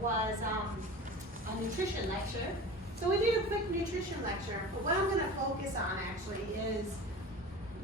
was a nutrition lecture. So we did a quick nutrition lecture, but what I'm going to focus on actually is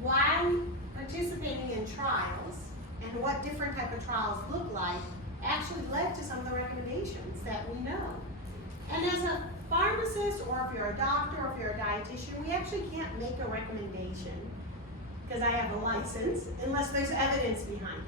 why participating in trials and what different type of trials look like actually led to some of the recommendations that we know. And as a pharmacist, or if you're a doctor, or if you're a dietitian, we actually can't make a recommendation because I have a license unless there's evidence behind it.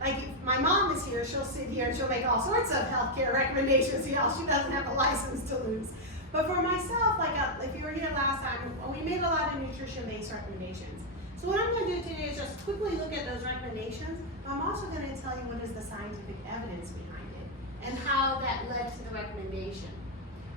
Like if my mom is here, she'll sit here and she'll make all sorts of healthcare recommendations. You know, she doesn't have a license to lose. But for myself, like if you were here last time, we made a lot of nutrition-based recommendations. So what I'm going to do today is just quickly look at those recommendations. I'm also going to tell you what is the scientific evidence behind it and how that led to the recommendation.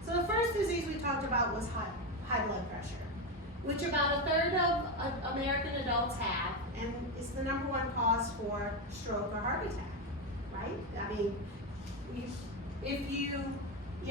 So the first disease we talked about was high blood pressure, which about a third of American adults have, and it's the #1 cause for stroke or heart attack, right? I mean, if you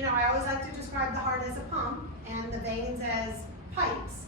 know, I always like to describe the heart as a pump and the veins as pipes,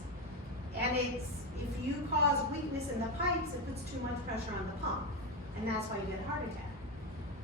and it's, if you cause weakness in the pipes, it puts too much pressure on the pump, and that's why you get a heart attack.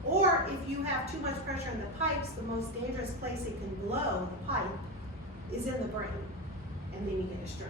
Or if you have too much pressure in the pipes, the most dangerous place it can blow, the pipe, is in the brain, and then you get a stroke.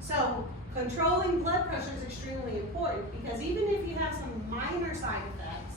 So controlling blood pressure is extremely important because even if you have some minor side effects,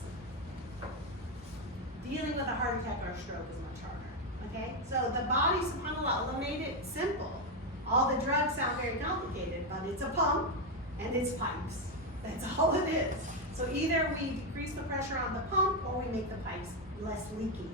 dealing with a heart attack or a stroke is much harder, okay? So the body, subhanAllah, made it simple. All the drugs sound very complicated, but it's a pump and it's pipes. That's all it is. So either we decrease the pressure on the pump or we make the pipes less leaky.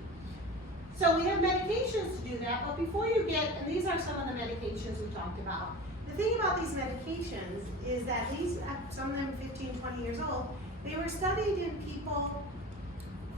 So we have medications to do that, but before you get, and these are some of the medications we talked about. The thing about these medications is that these, some of them 15, 20 years old, they were studied in people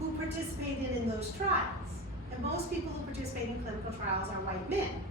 who participated in those trials. And most people who participate in clinical trials are white men.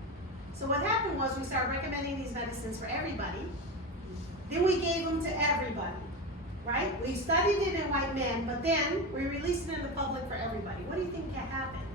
So what happened was we started recommending these medicines for everybody. Then we gave them to everybody, right? We studied it in white men, but then we released it in the public for everybody. What do you think happened?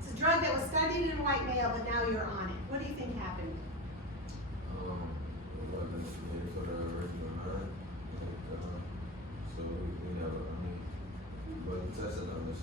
It's a drug that was studied in white male, but now you're on it. What do you think happened?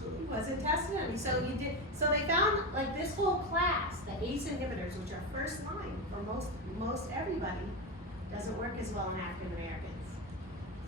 It wasn't tested on me. So they found like this whole class, the ACE inhibitors, which are first line for most everybody, doesn't work as well in African Americans.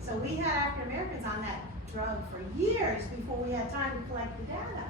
So we had African Americans on that drug for years before we had time to collect the data.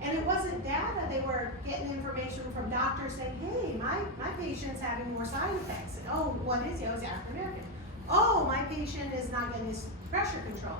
And it wasn't data, they were getting information from doctors saying, hey, my patient's having more side effects. And, oh, what is he? Oh, he's African American. Oh, my patient is not getting his pressure control.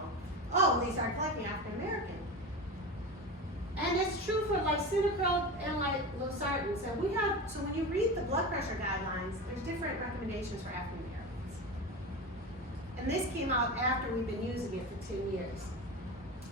Oh, they start collecting African American. And it's true for lisinopril and like losartan. So so when you read the blood pressure guidelines, there's different recommendations for African Americans. And this came out after we've been using it for 10 years.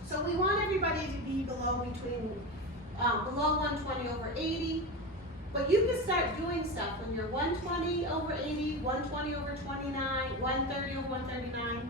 So we want everybody to be below 120 over 80. But you can start doing stuff when you're 120 over 80, 120 over 29, 130 over 139.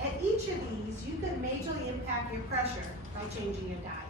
At each of these, you can majorly impact your pressure by changing your diet.